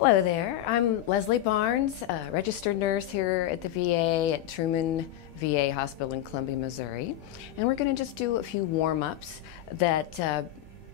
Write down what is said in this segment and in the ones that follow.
Hello there. I'm Leslie Barnes, a registered nurse here at the VA at Truman VA Hospital in Columbia, Missouri. And we're going to just do a few warm-ups that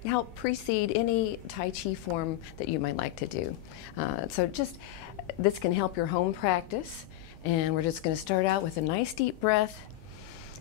help precede any Tai Chi form that you might like to do. This can help your home practice. And we're just going to start out with a nice deep breath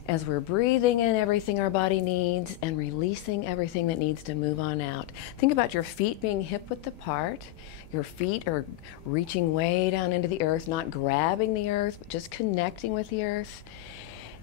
as we're breathing in everything our body needs and releasing everything that needs to move on out. Think about your feet being hip-width apart. Your feet are reaching way down into the earth, not grabbing the earth, but just connecting with the earth.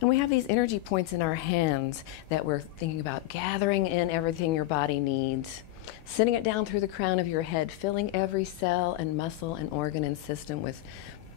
And we have these energy points in our hands that we're thinking about gathering in everything your body needs, sending it down through the crown of your head, filling every cell and muscle and organ and system with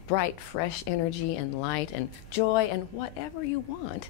bright, fresh energy and light and joy and whatever you want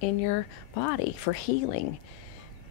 in your body for healing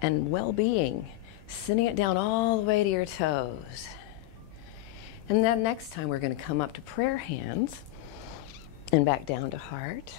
and well-being, sending it down all the way to your toes. And then next time we're going to come up to prayer hands and back down to heart.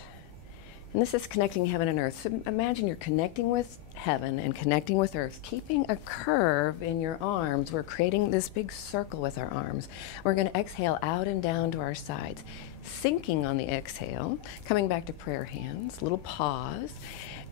And this is connecting heaven and earth. So imagine you're connecting with heaven and connecting with earth, keeping a curve in your arms. We're creating this big circle with our arms. We're going to exhale out and down to our sides, sinking on the exhale, coming back to prayer hands, little pause,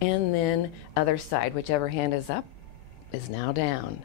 and then other side, whichever hand is up is now down.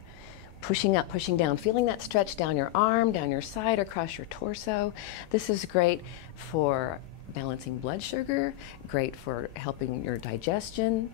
Pushing up, pushing down, feeling that stretch down your arm, down your side, across your torso. This is great for balancing blood sugar, great for helping your digestion.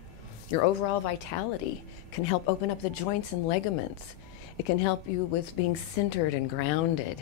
Your overall vitality can help open up the joints and ligaments. It can help you with being centered and grounded.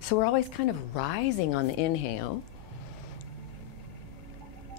So we're always kind of rising on the inhale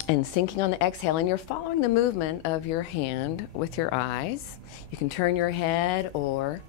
and sinking on the exhale, and you're following the movement of your hand with your eyes. You can turn your head or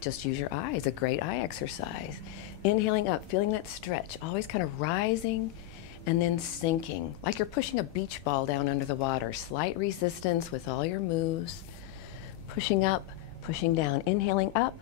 just use your eyes, a great eye exercise. Inhaling up, feeling that stretch, always kind of rising and then sinking, like you're pushing a beach ball down under the water. Slight resistance with all your moves. Pushing up, pushing down, inhaling up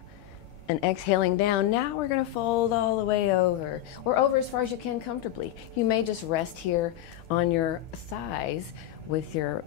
and exhaling down. Now we're going to fold all the way over, or over as far as you can comfortably. You may just rest here on your thighs with your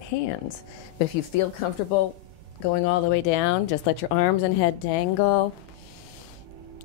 hands. But if you feel comfortable going all the way down, just let your arms and head dangle.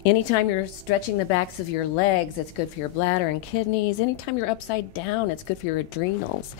Anytime you're stretching the backs of your legs, it's good for your bladder and kidneys. Anytime you're upside down, it's good for your adrenals.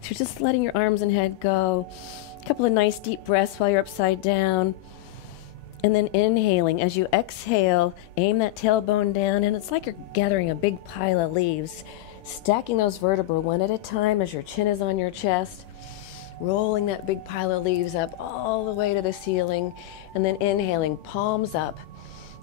So you're just letting your arms and head go. A couple of nice deep breaths while you're upside down. And then inhaling. As you exhale, aim that tailbone down, and it's like you're gathering a big pile of leaves, stacking those vertebrae one at a time as your chin is on your chest, rolling that big pile of leaves up all the way to the ceiling, and then inhaling, palms up,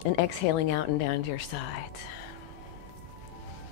and exhaling out and down to your sides.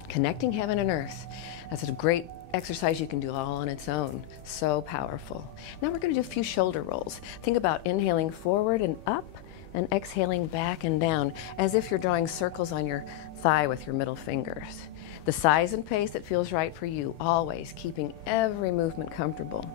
Connecting heaven and earth. That's a great exercise you can do all on its own. So powerful. Now we're going to do a few shoulder rolls. Think about inhaling forward and up and exhaling back and down as if you're drawing circles on your thigh with your middle fingers. The size and pace that feels right for you, always keeping every movement comfortable.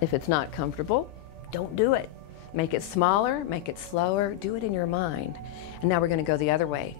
If it's not comfortable, don't do it. Make it smaller, make it slower, do it in your mind. And now we're going to go the other way.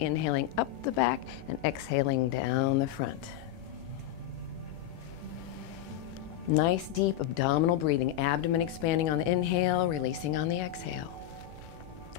Inhaling up the back and exhaling down the front. Nice deep abdominal breathing, abdomen expanding on the inhale, releasing on the exhale.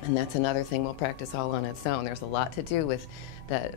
And that's another thing we'll practice all on its own. There's a lot to do with the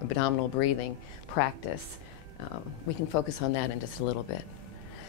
abdominal breathing practice. We can focus on that in just a little bit.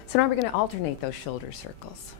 So now we're going to alternate those shoulder circles.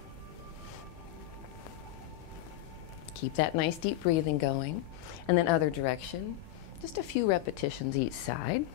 Keep that nice deep breathing going. And then other direction. Just a few repetitions each side.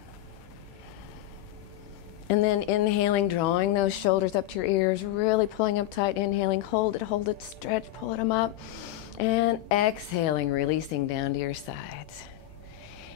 And then inhaling, drawing those shoulders up to your ears, really pulling up tight, inhaling, hold it, stretch, pulling them up. And exhaling, releasing down to your sides.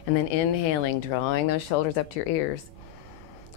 And then inhaling, drawing those shoulders up to your ears.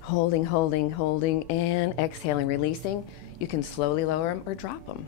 Holding, holding, holding, and exhaling, releasing. You can slowly lower them or drop them.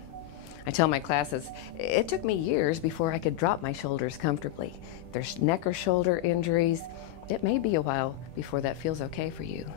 I tell my classes, it took me years before I could drop my shoulders comfortably. If there's neck or shoulder injuries, it may be a while before that feels okay for you.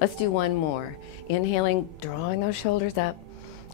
Let's do one more. Inhaling, drawing those shoulders up,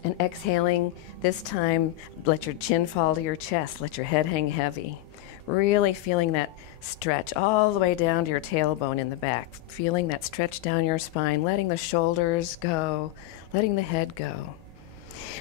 and exhaling. This time, let your chin fall to your chest. Let your head hang heavy. Really feeling that stretch all the way down to your tailbone in the back. Feeling that stretch down your spine, letting the shoulders go, letting the head go.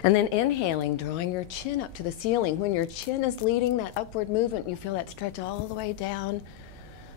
And then inhaling, drawing your chin up to the ceiling. When your chin is leading that upward movement, you feel that stretch all the way down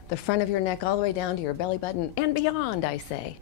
the front of your neck, all the way down to your belly button and beyond, I say.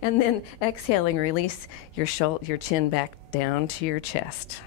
And then exhaling, release your chin back down to your chest.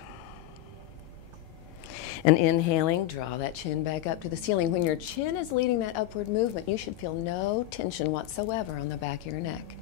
And inhaling, draw that chin back up to the ceiling. When your chin is leading that upward movement, you should feel no tension whatsoever on the back of your neck.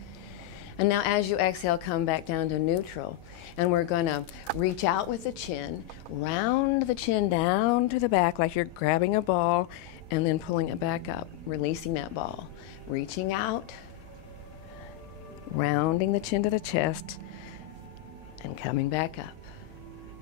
And now as you exhale, come back down to neutral. And we're going to reach out with the chin, round the chin down to the back like you're grabbing a ball, and then pulling it back up, releasing that ball. Reaching out, rounding the chin to the chest, and coming back up.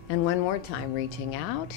And one more time, reaching out,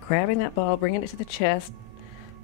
grabbing that ball, bringing it to the chest,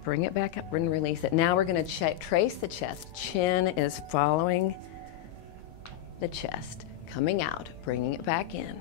bring it back up and release it. Now we're going to trace the chest. Chin is following the chest, coming out, bringing it back in.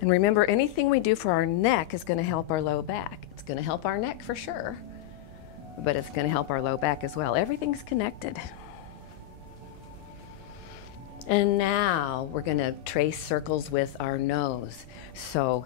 And remember, anything we do for our neck is going to help our low back. It's going to help our neck for sure, but it's going to help our low back as well. Everything's connected. And now we're going to trace circles with our nose. So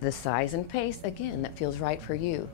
the size and pace, again, that feels right for you.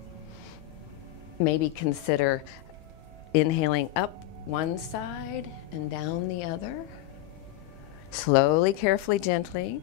Maybe consider inhaling up one side and down the other. Slowly, carefully, gently.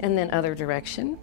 And then other direction.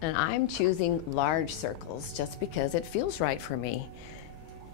And I'm choosing large circles just because it feels right for me.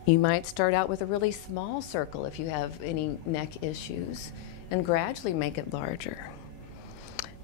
You might start out with a really small circle if you have any neck issues, and gradually make it larger.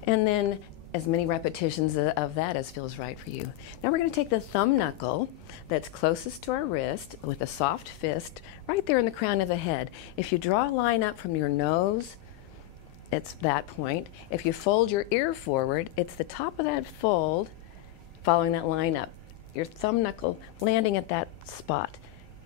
And then as many repetitions of that as feels right for you. Now we're going to take the thumb knuckle that's closest to our wrist with a soft fist right there in the crown of the head. If you draw a line up from your nose, it's that point. If you fold your ear forward, it's the top of that fold following that line up. Your thumb knuckle landing at that spot.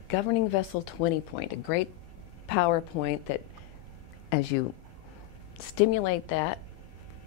Governing vessel 20 point, a great power point that as you stimulate that,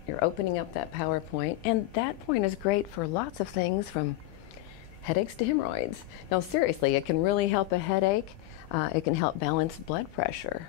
you're opening up that power point, and that point is great for lots of things from headaches to hemorrhoids. No, seriously, it can really help a headache. It can help balance blood pressure.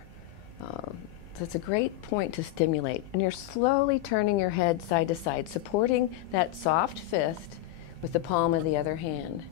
So it's a great point to stimulate. And you're slowly turning your head side to side, supporting that soft fist with the palm of the other hand.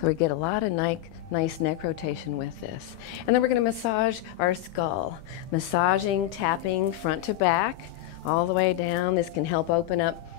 So we get a lot of nice neck rotation with this. And then we're going to massage our skull. Massaging, tapping front to back, all the way down. This can help open up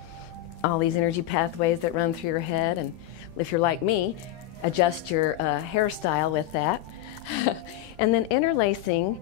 all these energy pathways that run through your head. And if you're like me, adjust your hairstyle with that. And then interlacing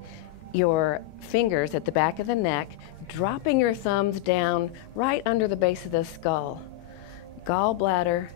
your fingers at the back of the neck, dropping your thumbs down right under the base of the skull. Gallbladder,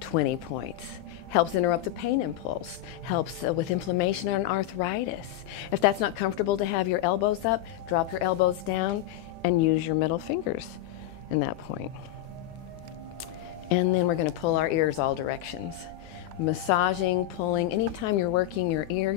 20 points. Helps interrupt the pain impulse, helps with inflammation and arthritis. If that's not comfortable to have your elbows up, drop your elbows down and use your middle fingers in that point. And then we're going to pull our ears all directions. Massaging, pulling, anytime you're working your ear,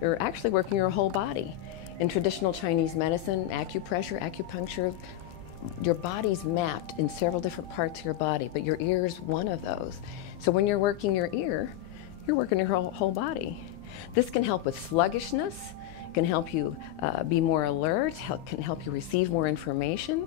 you're actually working your whole body. In traditional Chinese medicine, acupressure, acupuncture, your body's mapped in several different parts of your body, but your ear is one of those. So when you're working your ear, you're working your whole body. This can help with sluggishness, can help you be more alert, can help you receive more information.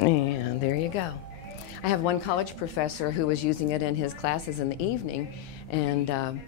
And there you go. I have one college professor who was using it in his classes in the evening, and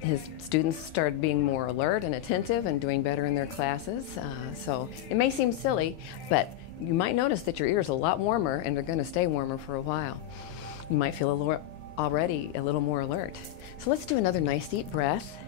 his students started being more alert and attentive and doing better in their classes. So it may seem silly, but you might notice that your ears are a lot warmer, and they're going to stay warmer for a while. You might feel already a little more alert. So let's do another nice deep breath.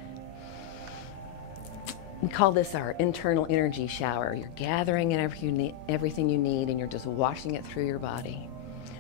We call this our internal energy shower. You're gathering in everything you need, and you're just washing it through your body.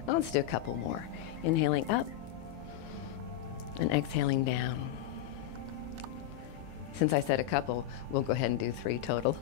Now let's do a couple more. Inhaling up and exhaling down. Since I said a couple, we'll go ahead and do 3 total.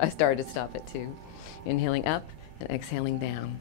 I started to stop at 2. Inhaling up and exhaling down.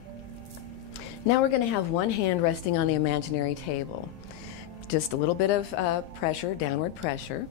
Now we're going to have one hand resting on the imaginary table. Just a little bit of pressure, downward pressure,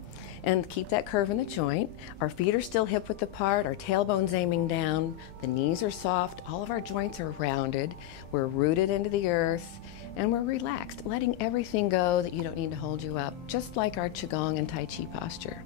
and keep that curve in the joint. Our feet are still hip width apart, our tailbone's aiming down, the knees are soft, all of our joints are rounded, we're rooted into the earth, and we're relaxed, letting everything go that you don't need to hold you up, just like our Qigong and Tai Chi posture.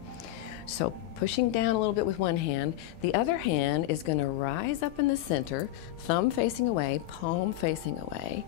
So pushing down a little bit with one hand. The other hand is going to rise up in the center, thumb facing away, palm facing away.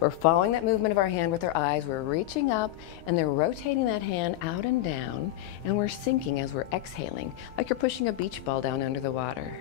We're following that movement of our hand with our eyes. We're reaching up and then rotating that hand out and down, and we're sinking as we're exhaling, like you're pushing a beach ball down under the water.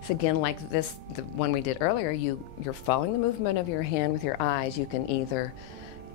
So again, like this, the one we did earlier, you're following the movement of your hand with your eyes. You can either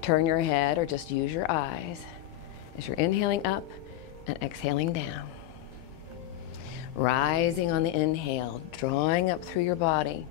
turn your head or just use your eyes as you're inhaling up and exhaling down. Rising on the inhale, drawing up through your body.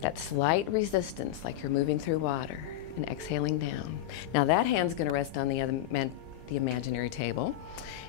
That slight resistance, like you're moving through water, and exhaling down. Now that hand's going to rest on the imaginary table,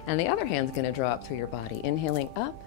and the other hand's going to draw up through your body. Inhaling up,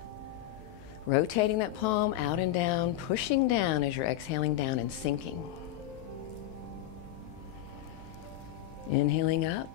rotating that palm out and down, pushing down as you're exhaling down and sinking. Inhaling up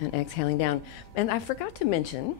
and exhaling down. And I forgot to mention,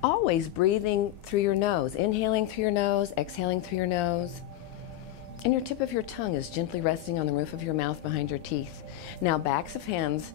always breathing through your nose, inhaling through your nose, exhaling through your nose. And your tip of your tongue is gently resting on the roof of your mouth behind your teeth. Now backs of hands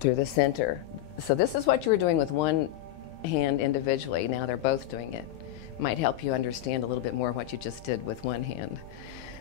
through the center. So this is what you were doing with one hand individually. Now they're both doing it. Might help you understand a little bit more what you just did with one hand.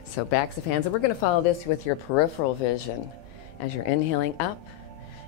So backs of hands, and we're going to follow this with your peripheral vision as you're inhaling up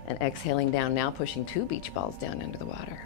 and exhaling down, now pushing 2 beach balls down under the water.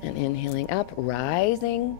And inhaling up, rising,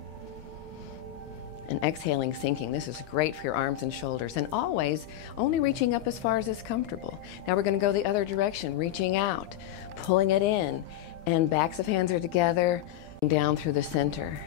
and exhaling, sinking. This is great for your arms and shoulders, and always only reaching up as far as is comfortable. Now we're going to go the other direction, reaching out, pulling it in, and backs of hands are together, down through the center.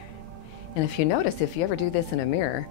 And if you notice, if you ever do this in a mirror,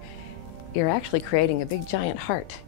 you're actually creating a big giant heart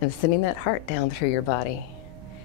and sending that heart down through your body.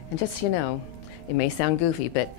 And just so you know, it may sound goofy, but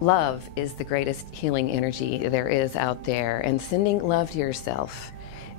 love is the greatest healing energy there is out there, and sending love to yourself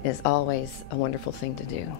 is always a wonderful thing to do.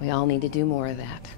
We all need to do more of that.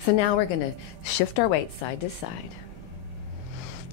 So now we're going to shift our weight side to side.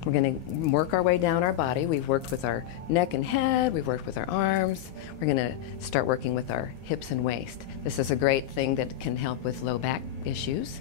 We're going to work our way down our body. We've worked with our neck and head. We've worked with our arms. We're going to start working with our hips and waist. This is a great thing that can help with low back issues.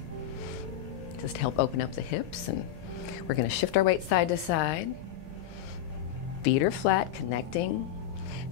Just help open up the hips, and we're going to shift our weight side to side. Feet are flat, connecting.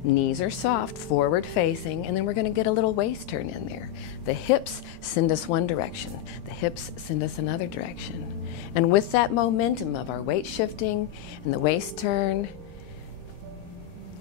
Knees are soft, forward facing, and then we're going to get a little waist turn in there. The hips send us one direction. The hips send us another direction. And with that momentum of our weight shifting and the waist turn,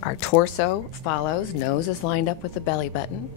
our torso follows, nose is lined up with the belly button.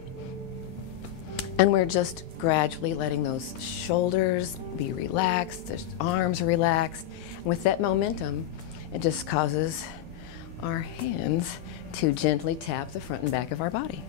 And we're just gradually letting those shoulders be relaxed, the arms are relaxed. And with that momentum, it just causes our hands to gently tap the front and back of our body.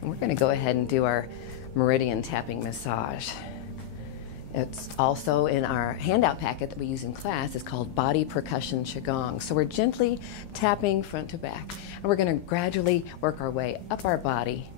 And we're going to go ahead and do our meridian tapping massage. It's also in our handout packet that we use in class. It's called Body Percussion Qigong. So we're gently tapping front to back. And we're going to gradually work our way up our body,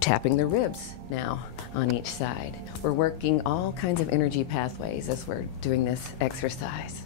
tapping the ribs now on each side. We're working all kinds of energy pathways as we're doing this exercise.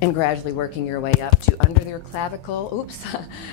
And gradually working your way up to under your clavicle. Oops,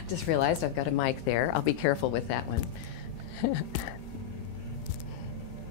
just realized I've got a mic there. I'll be careful with that one.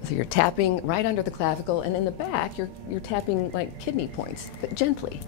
So you're tapping right under the clavicle, and in the back, you're tapping like kidney points, but gently.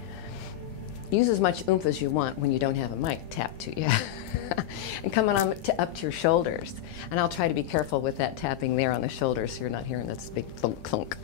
Use as much oomph as you want when you don't have a mic tapped to you. And coming on up to your shoulders. And I'll try to be careful with that tapping there on the shoulders so you're not hearing this big clunk clunk.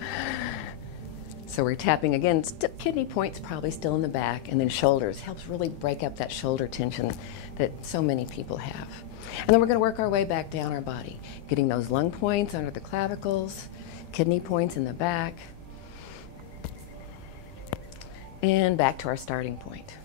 So we're tapping again, kidney points probably still in the back, and then shoulders. Helps really break up that shoulder tension that so many people have. And then we're going to work our way back down our body, getting those lung points under the clavicles, kidney points in the back, and back to our starting point.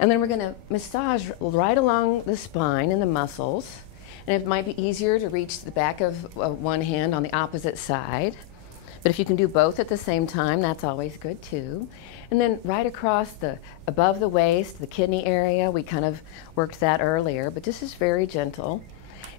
And then we're going to massage right along the spine and the muscles. And it might be easier to reach the back of one hand on the opposite side. But if you can do both at the same time, that's always good too. And then right across above the waist, the kidney area, we kind of worked that earlier, but this is very gentle.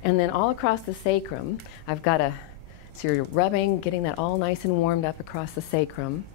And then all across the sacrum, so you're rubbing, getting that all nice and warmed up across the sacrum.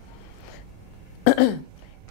And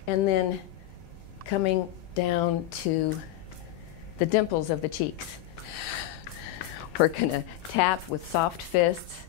then coming down to the dimples of the cheeks. We're gonna tap with soft fists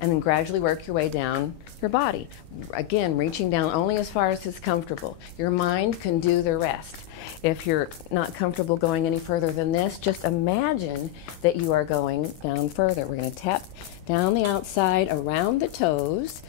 and then gradually work your way down your body. Again, reaching down only as far as is comfortable. Your mind can do the rest. If you're not comfortable going any further than this, just imagine that you are going down further. We're going to tap down the outside, around the toes,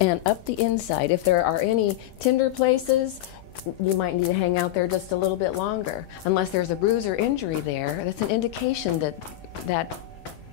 and up the inside. If there are any tender places, you might need to hang out there just a little bit longer. Unless there's a bruise or injury there, that's an indication that that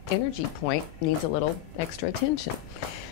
energy point needs a little extra attention.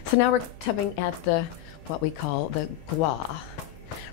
So now we're tapping at the, what we call the gua,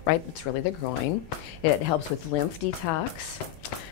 right? It's really the groin. It helps with lymph detox.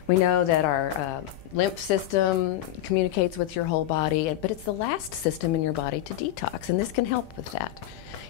We know that our lymph system communicates with your whole body, but it's the last system in your body to detox, and this can help with that.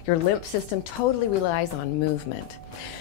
Your lymph system totally relies on movement.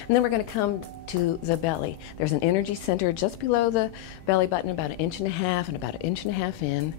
And then we're going to come to the belly. There's an energy center just below the belly button, about 1.5 inches and about 1.5 inches in,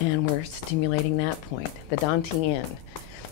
and we're stimulating that point, the dantian yin.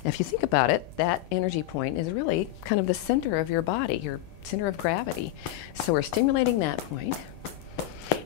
Now, if you think about it, that energy point is really kind of the center of your body, your center of gravity. So we're stimulating that point.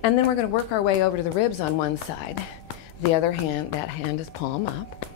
And then we're going to work our way over to the ribs on one side. The other hand, that hand is palm up.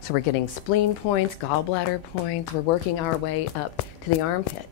So we're getting spleen points, gallbladder points. We're working our way up to the armpit.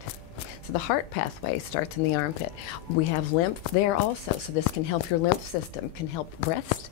So the heart pathway starts in the armpit. We have lymph there also, so this can help your lymph system, can help breast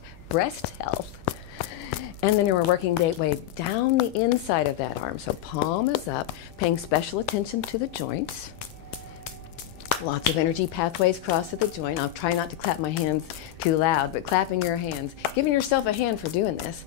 health. And then we're working way down the inside of that arm. So palm is up, paying special attention to the joints. Lots of energy pathways cross at the joint. I'll try not to clap my hands too loud, but clapping your hands, giving yourself a hand for doing this.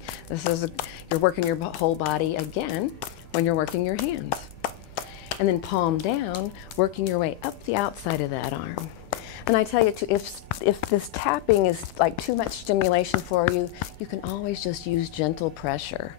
You're working your whole body again when you're working your hands. And then palm down, working your way up the outside of that arm. And I tell you, too, if this tapping is like too much stimulation for you, you can always just use gentle pressure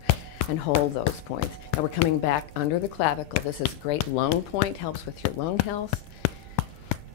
and hold those points. Now we're coming back under the clavicle. This is great lung point, helps with your lung health.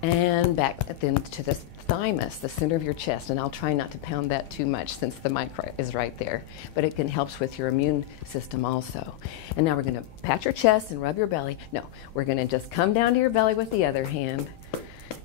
And back then to the thymus, the center of your chest, and I'll try not to pound that too much since the mic is right there, but it can help with your immune system also. And now we're going to pat your chest and rub your belly. No, we're going to just come down to your belly with the other hand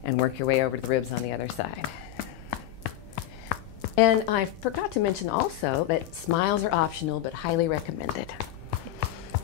and work your way over to the ribs on the other side. And I forgot to mention also that smiles are optional but highly recommended.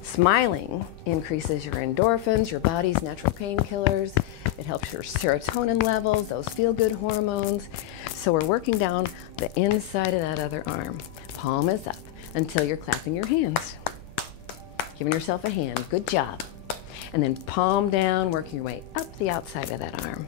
Smiling increases your endorphins, your body's natural painkillers. It helps your serotonin levels, those feel-good hormones. So we're working down the inside of that other arm. Palm is up until you're clapping your hands. Giving yourself a hand. Good job. And then palm down, working your way up the outside of that arm.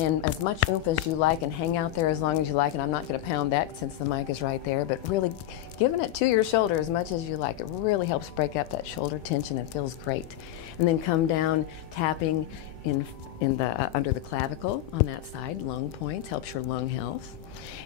And as much oomph as you like, and hang out there as long as you like. And I'm not going to pound that since the mic is right there, but really giving it to your shoulder as much as you like. It really helps break up that shoulder tension and feels great. And then come down, tapping under the clavicle on that side. Lung points, helps your lung health.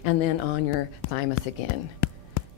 And then on your thymus again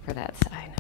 for that side.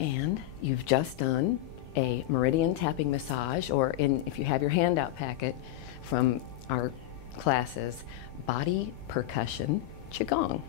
And you've just done a meridian tapping massage, or if you have your handout packet from our classes, body percussion Qigong.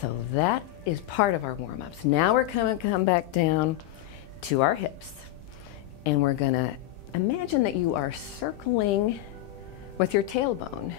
So that is part of our warm-ups. Now we're going to come back down to our hips, and we're going to imagine that you are circling with your tailbone.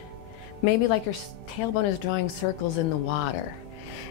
Maybe like your tailbone is drawing circles in the water,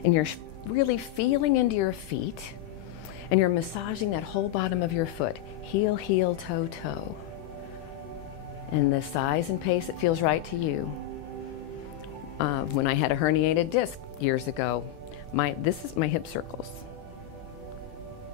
and you're really feeling into your feet, and you're massaging that whole bottom of your foot, heel, heel, toe, toe. And the size and pace that feels right to you. When I had a herniated disc years ago, this is my hip circles.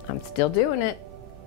I'm still doing it,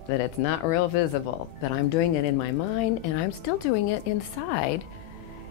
but it's not real visible. But I'm doing it in my mind, and I'm still doing it inside.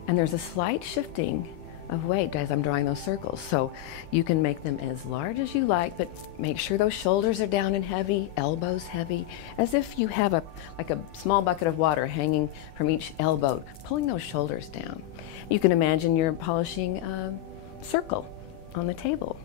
And there's a slight shifting of weight as I'm drawing those circles. So you can make them as large as you like, but make sure those shoulders are down and heavy, elbows heavy, as if you have like a small bucket of water hanging from each elbow, pulling those shoulders down. You can imagine you're polishing a circle on the table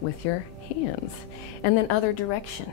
with your hands. And then other direction.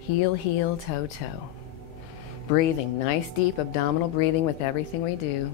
Heel, heel, toe, toe. Breathing, nice deep abdominal breathing with everything we do.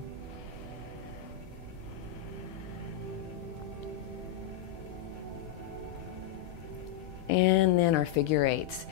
And then our figure eights.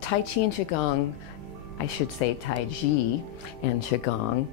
Tai Chi and Qigong, I should say Taiji and Qigong,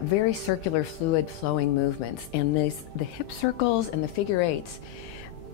very circular, fluid flowing movements. And the hip circles and the figure eights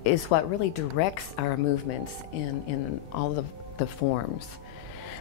is what really directs our movements in all of the forms.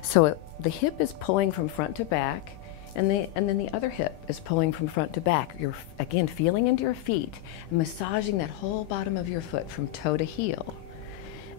So the hip is pulling from front to back, and then the other hip is pulling from front to back. You're, again, feeling into your feet and massaging that whole bottom of your foot from toe to heel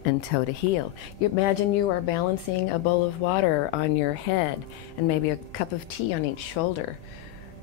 and toe to heel. You imagine you are balancing a bowl of water on your head and maybe a cup of tea on each shoulder.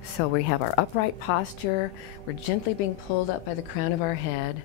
So we have our upright posture, we're gently being pulled up by the crown of our head,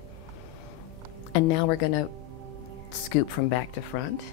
and now we're going to scoop from back to front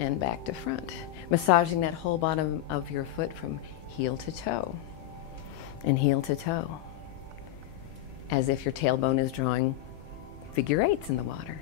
and back to front, massaging that whole bottom of your foot from heel to toe and heel to toe, as if your tailbone is drawing figure eights in the water.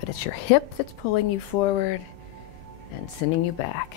But it's your hip that's pulling you forward and sending you back.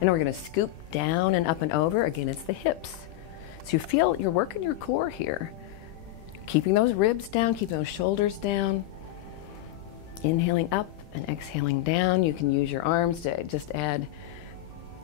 And we're going to scoop down and up and over. Again, it's the hips. So you feel you're working your core here, keeping those ribs down, keeping those shoulders down, inhaling up and exhaling down. You can use your arms to just add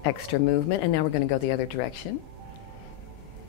extra movement. And now we're going to go the other direction.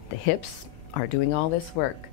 The hips are doing all this work.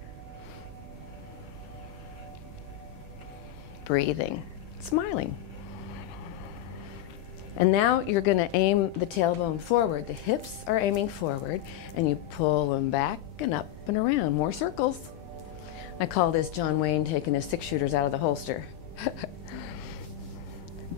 Breathing, smiling. And now you're going to aim the tailbone forward. The hips are aiming forward, and you pull them back and up and around. More circles. I call this John Wayne taking his 6-shooters out of the holster.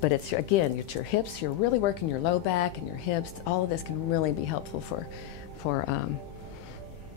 But it's, again, it's your hips. You're really working your low back and your hips. All of this can really be helpful for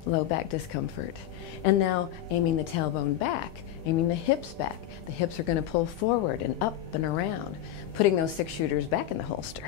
low back discomfort. And now aiming the tailbone back, aiming the hips back. The hips are going to pull forward and up and around, putting those 6-shooters back in the holster.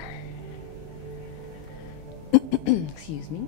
Excuse me.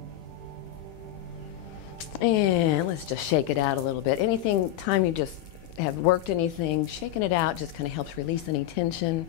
And let's just shake it out a little bit. Time you just have worked anything, shaking it out just kind of helps release any tension. And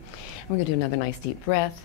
we're going to do another nice deep breath.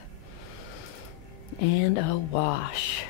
And a wash.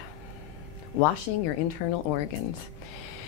Washing your internal organs.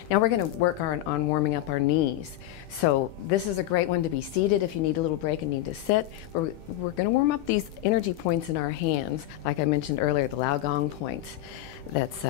Now we're going to work on warming up our knees. So this is a great one to be seated if you need a little break and need to sit. We're going to warm up these energy points in our hands, like I mentioned earlier, the Lao Gong points. That's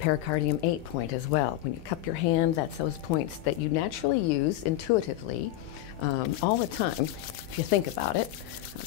pericardium 8 point as well. When you cup your hand, that's those points that you naturally use intuitively all the time, if you think about it.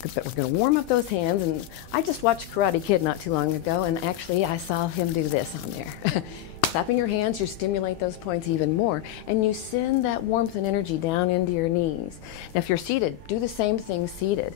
But we're going to warm up those hands, and I just watched Karate Kid not too long ago, and actually I saw him do this on there. Clapping your hands, you stimulate those points even more, and you send that warmth and energy down into your knees. Now if you're seated, do the same thing seated.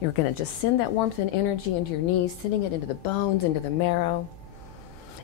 You're going to just send that warmth and energy into your knees, sending it into the bones, into the marrow.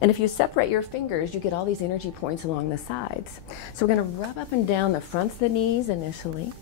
And if you separate your fingers, you get all these energy points along the sides. So we're going to rub up and down the fronts of the knees initially,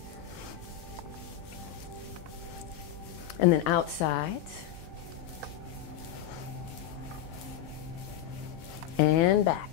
and then outsides, and back.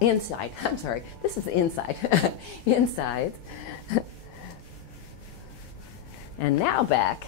Inside. I'm sorry. This is the inside. Inside. And now back.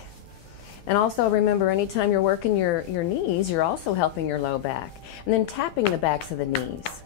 And also remember, anytime you're working your knees, you're also helping your low back. And then tapping the backs of the knees.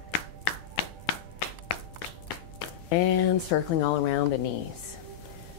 And circling all around the knees.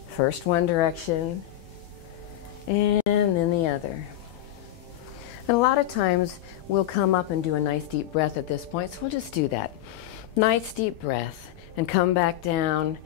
First one direction, and then the other. And a lot of times we'll come up and do a nice deep breath at this point, so we'll just do that. Nice deep breath, and come back down.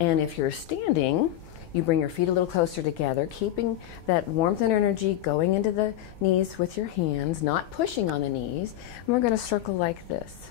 And if you're standing, you bring your feet a little closer together, keeping that warmth and energy going into the knees with your hands, not pushing on the knees. And we're going to circle like this.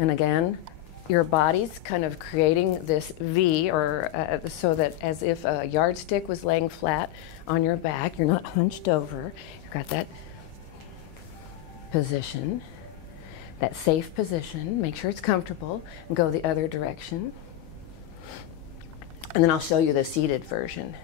And again, your body's kind of creating this V, or so that as if a yardstick was laying flat on your back. You're not hunched over. You've got that position, that safe position. Make sure it's comfortable, and go the other direction. And then I'll show you the seated version.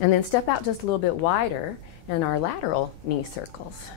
And then step out just a little bit wider in our lateral knee circles.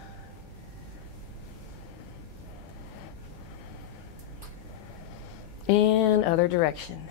And other direction.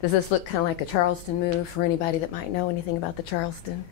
Does this look kind of like a Charleston move for anybody that might know anything about the Charleston?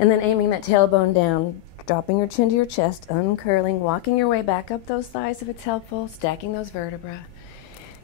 And then aiming that tailbone down, dropping your chin to your chest, uncurling, walking your way back up those thighs if it's helpful, stacking those vertebrae.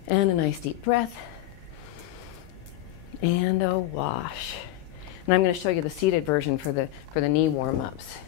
And a nice deep breath. And a wash. And I'm going to show you the seated version for the knee warm-ups.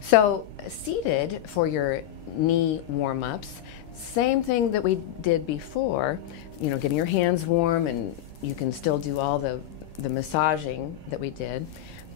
So seated for your knee warm-ups, same thing that we did before, you know, getting your hands warm, and you can still do all the massaging that we did.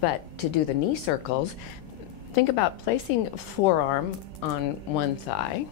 But to do the knee circles, think about placing a forearm on one thigh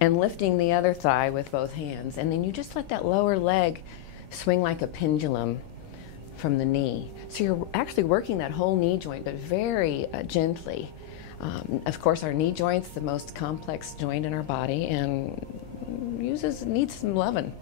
and lifting the other thigh with both hands. And then you just let that lower leg swing like a pendulum from the knee. So you're actually working that whole knee joint, but very gently. Of course, our knee joint's the most complex joint in our body and needs some loving.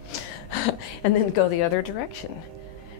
And then go the other direction.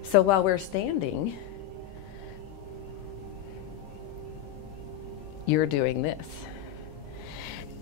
So while we're standing, you're doing this.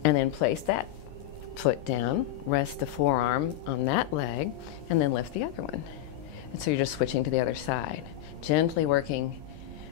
And then place that foot down, rest the forearm on that leg, and then lift the other one. And so you're just switching to the other side, gently working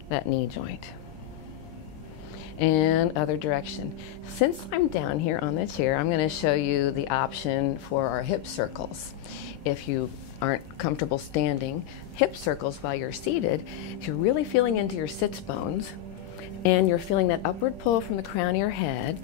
that knee joint. And other direction. Since I'm down here on the chair, I'm going to show you the option for our hip circles. If you aren't comfortable standing, hip circles while you're seated, if you're really feeling into your sits bones and you're feeling that upward pull from the crown of your head,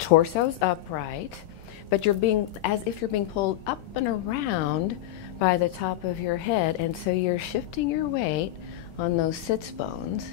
torso's upright, but you're as if you're being pulled up and around by the top of your head, and so you're shifting your weight on those sits bones,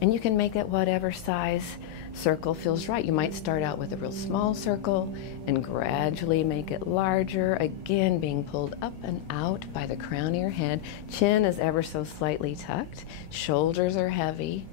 and you can make it whatever size circle feels right. You might start out with a real small circle and gradually make it larger, again being pulled up and out by the crown of your head. Chin is ever so slightly tucked, shoulders are heavy,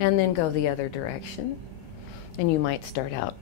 and then go the other direction. And you might start out,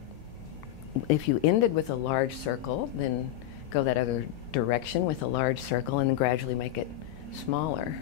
if you ended with a large circle, then go that other direction with a large circle and then gradually make it smaller.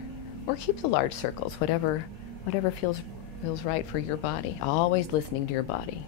Or keep the large circles, whatever feels right for your body. Always listening to your body.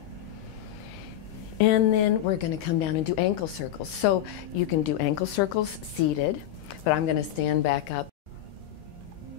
And then we're going to come down and do ankle circles. So you can do ankle circles seated, but I'm going to stand back up.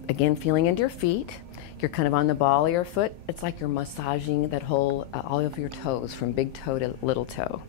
Again, feeling into your feet. You're kind of on the ball of your foot. It's like you're massaging that whole, all of your toes, from big toe to little toe.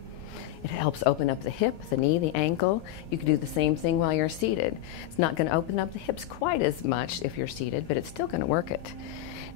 It helps open up the hip, the knee, the ankle. You can do the same thing while you're seated. It's not going to open up the hips quite as much if you're seated, but it's still going to work it.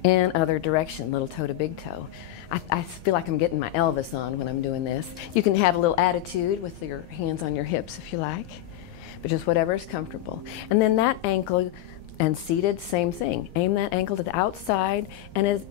And other direction, little toe to big toe. I feel like I'm getting my Elvis on when I'm doing this. You can have a little attitude with your hands on your hips if you like, but just whatever is comfortable. And then that ankle, and seated, same thing. Aim that ankle to the outside, and as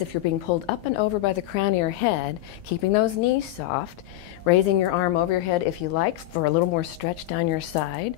if you're being pulled up and over by the crown of your head, keeping those knees soft, raising your arm over your head if you like for a little more stretch down your side,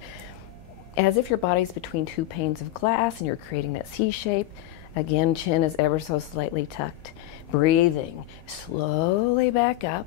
as if your body's between two panes of glass and you're creating that C shape. Again, chin is ever so slightly tucked. Breathing slowly back up,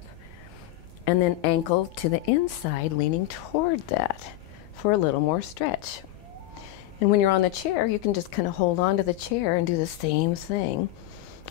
and then ankle to the inside, leaning toward that for a little more stretch. And when you're on the chair, you can just kind of hold on to the chair and do the same thing.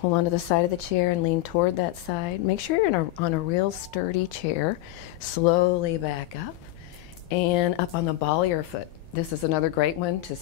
Hold on to the side of the chair and lean toward that side. Make sure you're on a real sturdy chair. Slowly back up and up on the ball of your foot. This is another great one to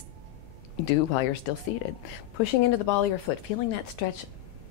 do while you're still seated. Pushing into the ball of your foot, feeling that stretch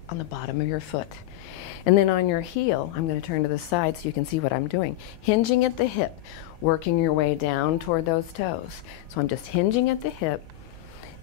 on the bottom of your foot. And then on your heel, I'm going to turn to the side so you can see what I'm doing. Hinging at the hip, working your way down toward those toes. So I'm just hinging at the hip,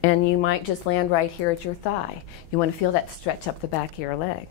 and you might just land right here at your thigh. You want to feel that stretch up the back of your leg.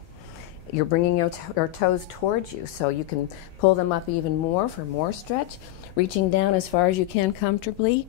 You're bringing your toes towards you, so you can pull them up even more for more stretch, reaching down as far as you can comfortably.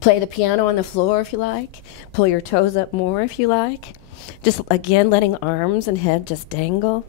Play the piano on the floor if you like. Pull your toes up more if you like. Just again letting arms and head just dangle.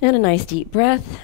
And a nice deep breath.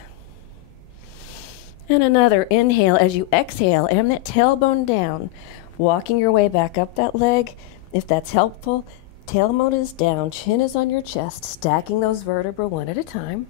And another inhale as you exhale, and that tailbone down, walking your way back up that leg. If that's helpful, tailbone is down, chin is on your chest, stacking those vertebrae one at a time.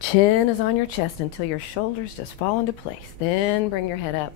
Chin is on your chest until your shoulders just fall into place. Then bring your head up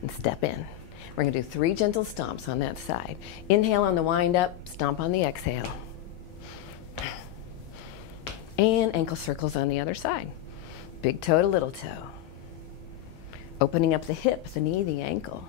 and step in. We're going to do 3 gentle stomps on that side. Inhale on the wind up, stomp on the exhale. And ankle circles on the other side. Big toe to little toe. Opening up the hip, the knee, the ankle.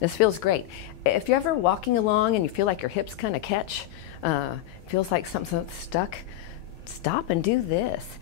This feels great. If you're ever walking along and you feel like your hips kind of catch, feels like something's stuck, stop and do this.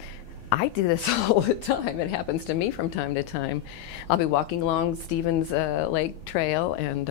I do this all the time. It happens to me from time to time. I'll be walking along Stevens Lake Trail, and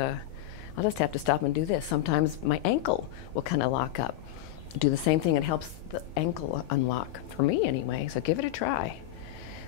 I'll just have to stop and do this. Sometimes my ankle will kind of lock up. Do the same thing, it helps the ankle unlock, for me anyway, so give it a try.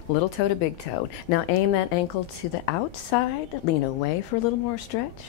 Little toe to big toe. Now aim that ankle to the outside, lean away for a little more stretch.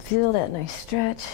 Feel that nice stretch,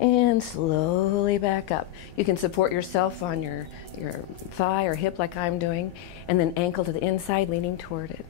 and slowly back up. You can support yourself on your thigh or hip like I'm doing, and then ankle to the inside, leaning toward it.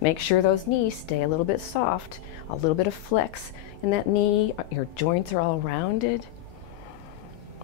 Make sure those knees stay a little bit soft, a little bit of flex in that knee, your joints are all rounded.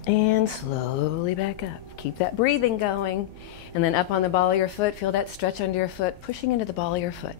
And slowly back up. Keep that breathing going. And then up on the ball of your foot, feel that stretch under your foot, pushing into the ball of your foot.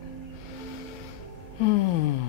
And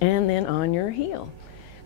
then on your heel,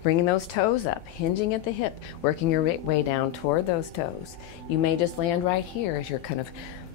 bringing those toes up, hinging at the hip, working your way down toward those toes. You may just land right here as you're kind of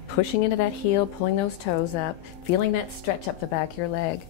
pushing into that heel, pulling those toes up, feeling that stretch up the back of your leg.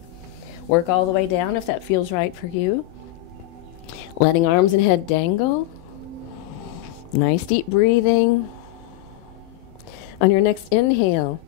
Work all the way down if that feels right for you. Letting arms and head dangle. Nice deep breathing. On your next inhale,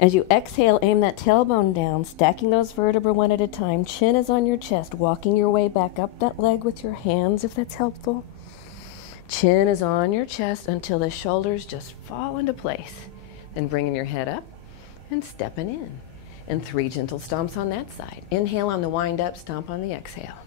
as you exhale, aim that tailbone down, stacking those vertebrae one at a time. Chin is on your chest, walking your way back up that leg with your hands, if that's helpful. Chin is on your chest until the shoulders just fall into place. Then bringing your head up and stepping in. And 3 gentle stomps on that side. Inhale on the wind up, stomp on the exhale.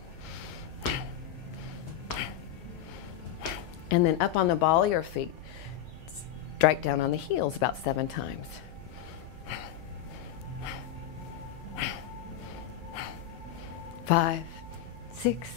And then up on the ball of your feet, strike down on the heels about 7 times. 5, 6,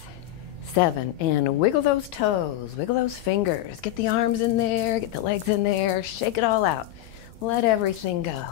7, and wiggle those toes, wiggle those fingers, get the arms in there, get the legs in there, shake it all out. Let everything go.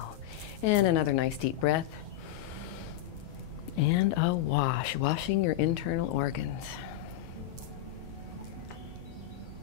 And another nice deep breath. And a wash, washing your internal organs.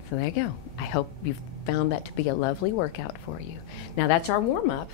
So there you go. I hope you've found that to be a lovely workout for you. Now that's our warm-up,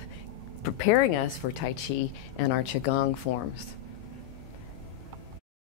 preparing us for Tai Chi and our Qigong forms.